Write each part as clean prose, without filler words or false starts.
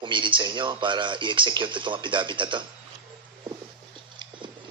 pumilit sa inyo para i-execute itong affidavit na to?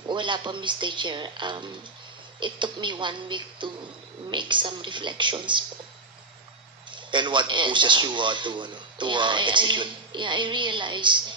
Wala po, Mr. Chair. It took me 1 week to make some reflections po. And what pushes you to execute? I realize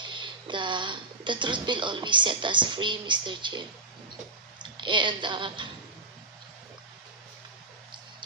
the truth will always set us free, Mr. Chair. And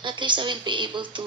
at least I will be able to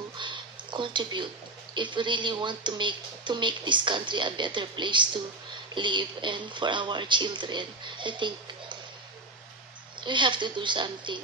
contribute if we really want to make this country a better place to live and for our children. I think we have to do something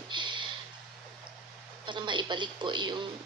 para maibalik po yung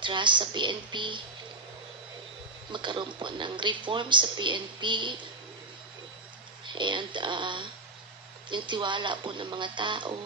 trust sa PNP, magkaroon po ng reform sa PNP, and yung tiwala po ng mga tao,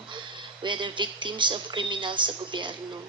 whether victims of criminal sa gobyerno.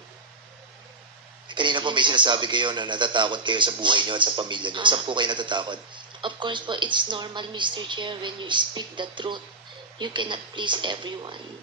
Kanina po may sinasabi kayo na natatakot kayo sa buhay niyo at sa pamilya niyo. Saan po kayo natatakot? Of course po, it's normal, Mr. Chair, when you speak the truth, you cannot please everyone.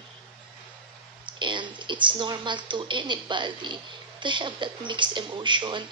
And it's normal to anybody to have that mixed emotion.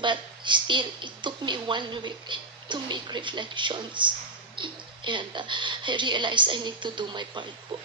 But still, it took me 1 week to make reflections. And I realized I need to do my part po.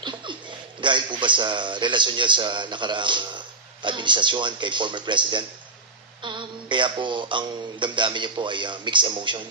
Dahil po ba sa relasyon niyo sa nakaraang administrasyon kay former president? Kaya po ang damdamin niyo po ay mixed emotion?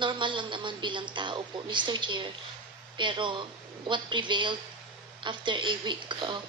Normal lang naman bilang tao po, Mr. Chair. Pero what prevailed after a week of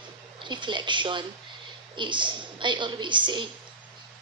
reflection is, I always say,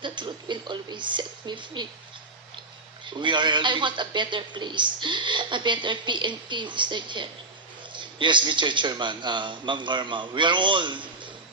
the truth will always set me free. I want a better place, a better PNP, Mr. Chair. Yes, Mr. Chairman, Ma'am Garma, we are all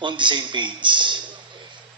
on the same page.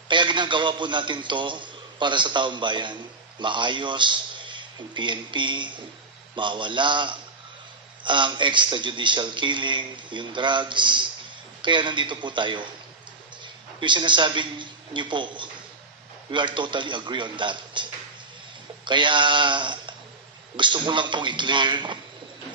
Kaya ginagawa po natin to para sa taong bayan. Maayos, yung PNP, mawala, ang extrajudicial killing, yung drugs. Kaya nandito po tayo. Yung sinasabi niyo po, we are totally agree on that. Kaya gusto ko lang pong i-clear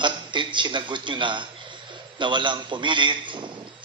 at sinagot nyo na walang pumilit,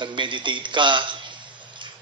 nag-meditate ka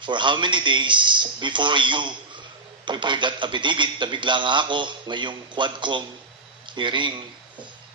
for how many days before you prepare that affidavit. Nabigla nga ako ngayong Quadcom hearing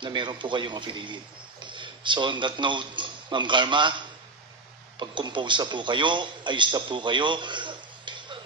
na meron po kayong affidavit. So on that note, Ma'am Garma, pag-compose na po kayo, ayos na po kayo,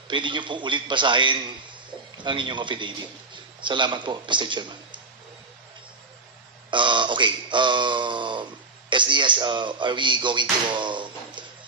pwede nyo po ulit basahin ang inyong affidavit. Salamat po, Mr. Chairman. Okay. SDS, are we going to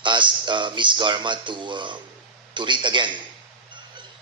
ask Ms. Garma to read again?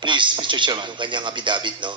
Please, Mr. Chairman. Yung kanyang affidavit, no?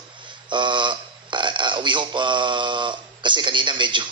We hope, kasi kanina medyo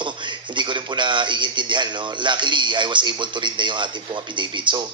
hindi ko rin po naiintindihan, no? Luckily, I was able to read na yung ating pong affidavit. So,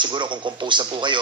siguro kung compose na po kayo,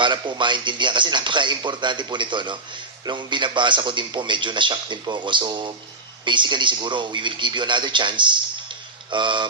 para po maintindihan, kasi napaka-importante po nito, no? Nung binabasa ko din po, medyo na-shock din po ako. So, basically, siguro, we will give you another chance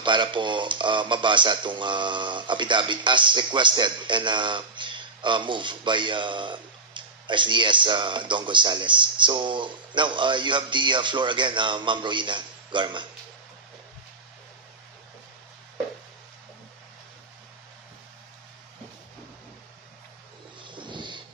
para po mabasa itong affidavit as requested and moved by SDS Don Gonzales. So, now, you have the floor again, Ma'am Roina Garma.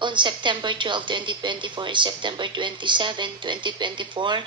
On September 12, 2024 and September 27, 2024,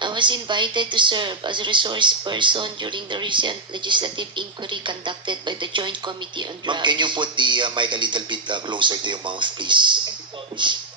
I was invited to serve as a resource person during the recent legislative inquiry conducted by the Joint Committee on Drugs. Ma'am, can you put the mic a little bit closer to your mouth, please? Yes,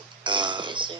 sir.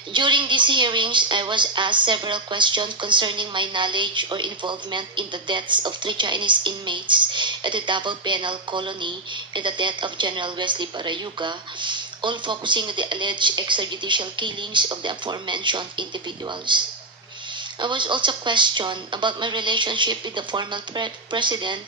During these hearings, I was asked several questions concerning my knowledge or involvement in the deaths of 3 Chinese inmates at the Double Penal Colony and the death of General Wesley Barayuga, all focusing on the alleged extrajudicial killings of the aforementioned individuals. I was also questioned about my relationship with the former president,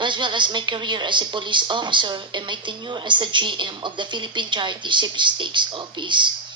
as well as my career as a police officer and my tenure as the GM of the Philippine Charity Sweepstakes Office.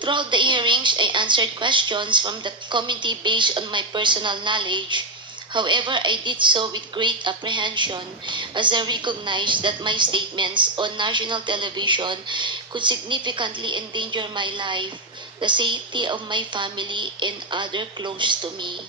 Throughout the hearings, I answered questions from the committee based on my personal knowledge. However, I did so with great apprehension as I recognized that my statements on national television could significantly endanger my life, the safety of my family, and others close to me.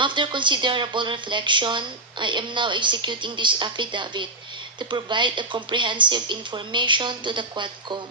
After considerable reflection, I am now executing this affidavit to provide a comprehensive information to the Quadcom.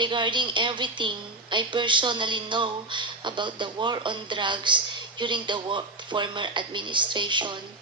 regarding everything I personally know about the war on drugs during the former administration.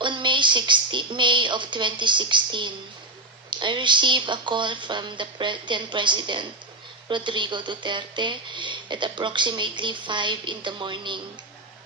On May of 2016, I received a call from the then President Rodrigo Duterte at approximately 5 in the morning,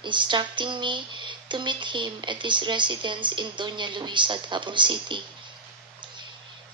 instructing me to meet him at his residence in Doña Luisa, Davao City.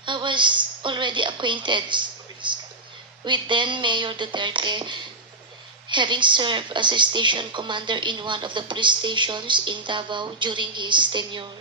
I was already acquainted with then Mayor Duterte, having served as a station commander in one of the police stations in Davao during his tenure.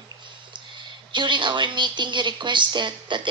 During our meeting, he requested that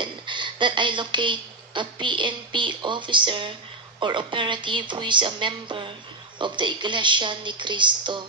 I locate a PNP officer or operative who is a member of the Iglesia ni Cristo,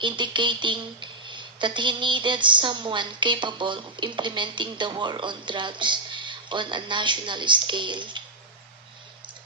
indicating that he needed someone capable of implementing the war on drugs on a national scale,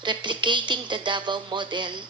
replicating the Davao model.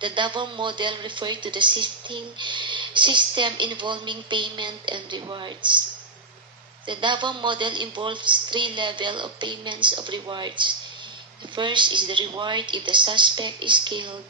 The Davao model referred to the system involving payment and rewards. The Davao model involves 3 levels of payments of rewards. The first is the reward if the suspect is killed.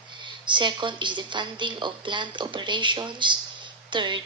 Second is the funding of planned operations. Third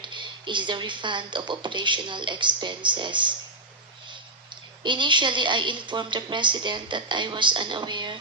is the refund of operational expenses. Initially, I informed the President that I was unaware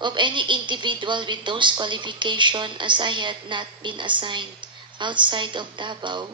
of any individual with those qualifications, as I had not been assigned outside of Davao,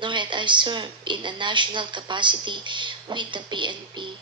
nor had I served in a national capacity with the PNP.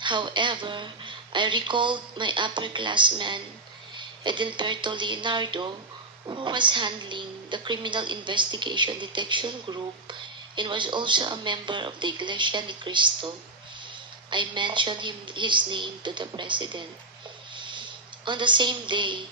However, I recalled my upperclassman, Edilberto Leonardo, who was handling the Criminal Investigation Detection Group and was also a member of the Iglesia ni Cristo. I mentioned his name to the President. On the same day,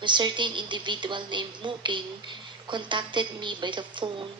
a certain individual named Muking contacted me by the phone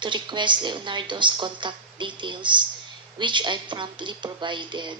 to request Leonardo's contact details, which I promptly provided.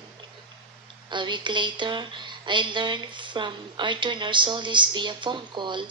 A week later, I learned from Arthur Narsolis via phone call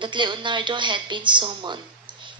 that Leonardo had been summoned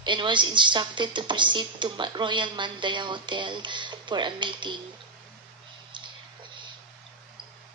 and was instructed to proceed to Royal Mandaya Hotel for a meeting.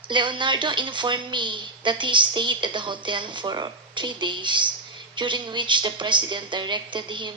Leonardo informed me that he stayed at the hotel for 3 days, during which the President directed him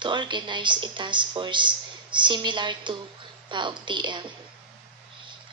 to organize a task force similar to PAOK-TF.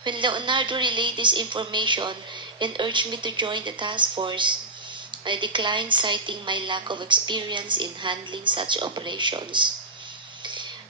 When Leonardo relayed this information and urged me to join the task force, I declined, citing my lack of experience in handling such operations.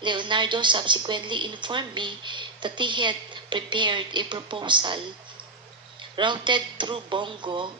Leonardo subsequently informed me that he had prepared a proposal routed through Bongo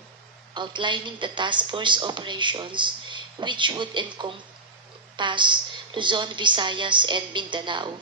outlining the task force operations, which would encompass Luzon, Visayas, and Mindanao.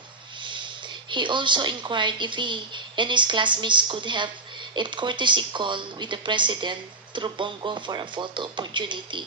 He also inquired if he and his classmates could have a courtesy call with the President through Bongo for a photo opportunity.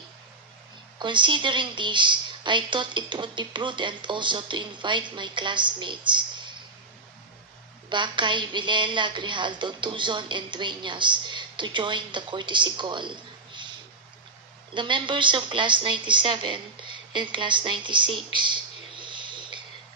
Considering this, I thought it would be prudent also to invite my classmates, Bakay, Vilela, Grijaldo, Tuzon, and Dueñas, to join the courtesy call. The members of Class 97 and Class 96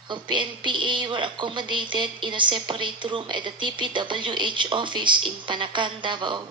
of PNPA were accommodated in a separate room at the TPWH office in Panacan, Davao.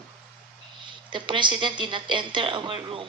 The President did not enter our room,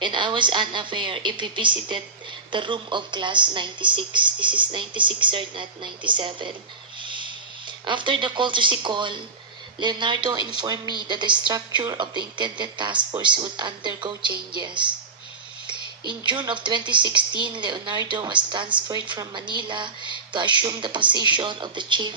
and I was unaware if he visited the room of Class 96. This is 96, sir, not 97. After the courtesy call, Leonardo informed me that the structure of the intended task force would undergo changes. In June of 2016, Leonardo was transferred from Manila to assume the position of the chief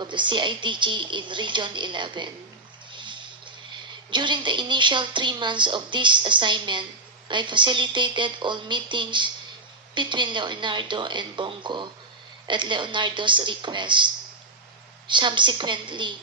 of the CIDG in Region 11. During the initial 3 months of this assignment, I facilitated all meetings between Leonardo and Bongo at Leonardo's request. Subsequently,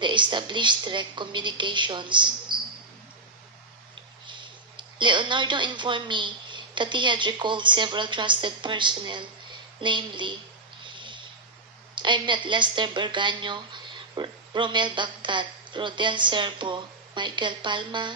they established direct communications. Leonardo informed me that he had recalled several trusted personnel, namely, I met Lester Berganyo, Romel Bactat, Rodel Serbo, Michael Palma,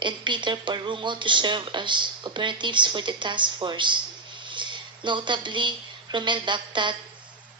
and Peter Parungo to serve as operatives for the task force. Notably, Romel Bactat,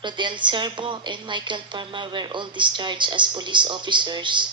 Rodel Serbo and Michael Palma were all discharged as police officers.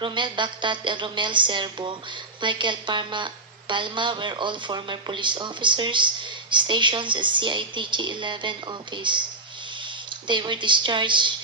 Romel Bactat and Romel Serbo, Michael Palma were all former police officers stationed at CITG 11 office. They were discharged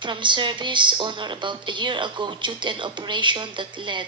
from service on or about a year ago due to an operation that led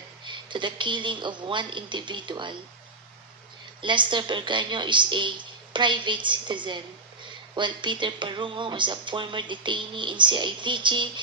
to the killing of one individual. Lester Berganyo is a private citizen, while Peter Parungo was a former detainee in CITG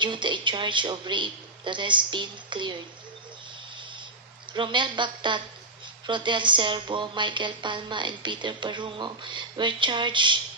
due to a charge of rape that has been cleared. Romel Bactat, Rodel Serbo, Michael Palma, and Peter Parungo were charged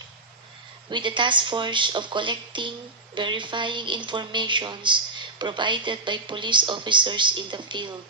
with the task force of collecting, verifying informations provided by police officers in the field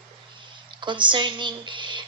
concerning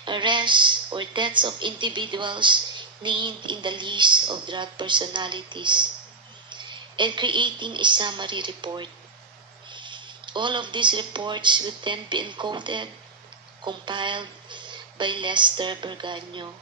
arrests or deaths of individuals named in the list of drug personalities, and creating a summary report. All of these reports would then be encoded, compiled by Lester Berganyo.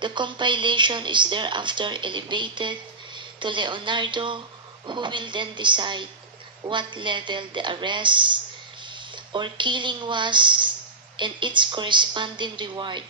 The compilation is thereafter elevated to Leonardo, who will then decide what level the arrest or killing was and its corresponding reward.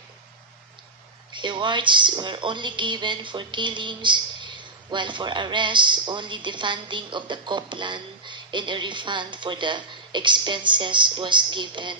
Rewards were only given for killings, while for arrests only the funding of the COPLAN and a refund for the expenses was given.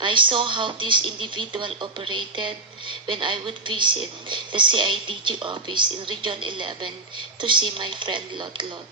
I saw how this individual operated when I would visit the CIDG office in Region 11 to see my friend Lotlot.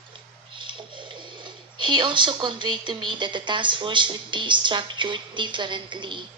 He also conveyed to me that the task force would be structured differently,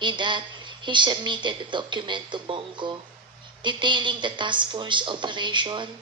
in that he submitted a document to Bongo detailing the task force operation,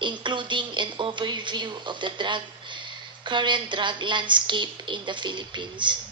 including an overview of the current drug landscape in the Philippines.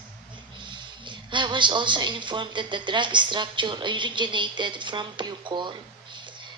I was also informed that the drug structure originated from Bucor,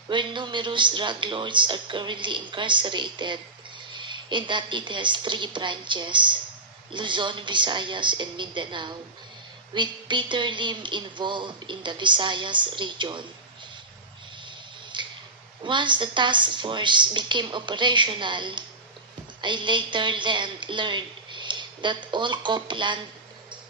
where numerous drug lords are currently incarcerated, in that it has 3 branches, Luzon, Visayas, and Mindanao, with Peter Lim involved in the Visayas region. Once the task force became operational, I later learned that all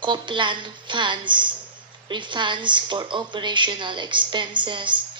COPLAN funds, refunds for operational expenses,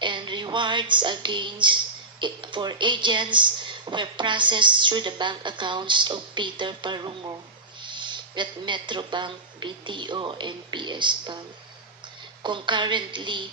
and rewards against for agents were processed through the bank accounts of Peter Parungo at Metrobank, BDO, and PS Bank. Concurrently,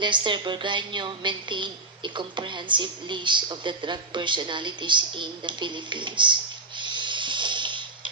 Lester Berganyo maintained a comprehensive list of the drug personalities in the Philippines.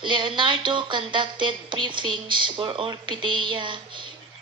Leonardo conducted briefings for Orpidea,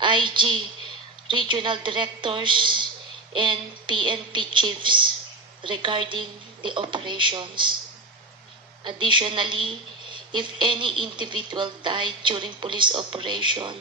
IG, regional directors, and PNP chiefs regarding the operations. Additionally, if any individual died during police operation,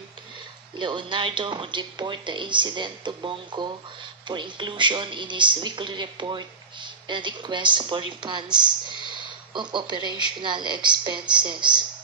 Leonardo would report the incident to Bongo for inclusion in his weekly report and request for refunds of operational expenses.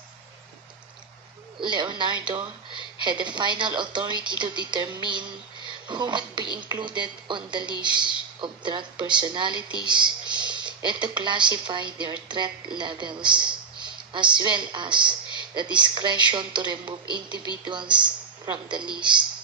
Leonardo had the final authority to determine who would be included on the list of drug personalities and to classify their threat levels, as well as the discretion to remove individuals from the list.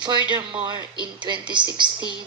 Furthermore, in 2016,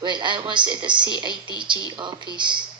while I was at the CIDG office,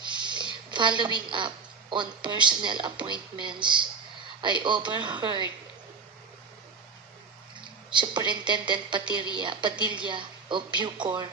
following up on personnel appointments, I overheard Superintendent Padilla of Bucor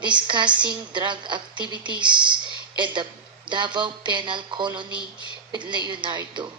discussing drug activities at the Davao Penal Colony with Leonardo.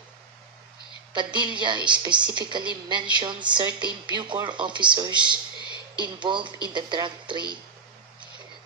Padilla specifically mentioned certain Bucor officers involved in the drug trade,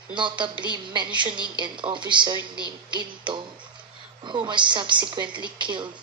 notably mentioning an officer named Ginto, who was subsequently killed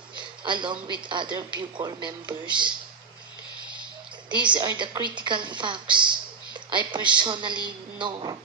along with other Bucor members. These are the critical facts I personally know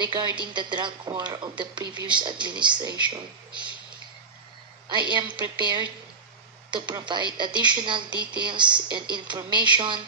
regarding the drug war of the previous administration. I am prepared to provide additional details and information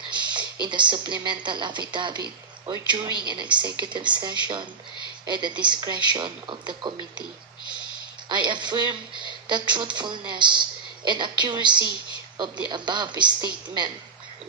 in the supplemental affidavit or during an executive session at the discretion of the committee. I affirm the truthfulness and accuracy of the above statement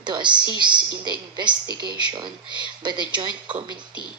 to assist in the investigation by the Joint Committee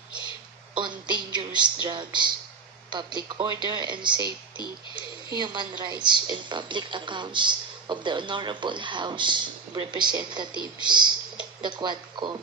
on Dangerous Drugs, Public Order and Safety, Human Rights, and Public Accounts of the Honorable House of Representatives, the Quadcom.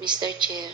Mr. Chair.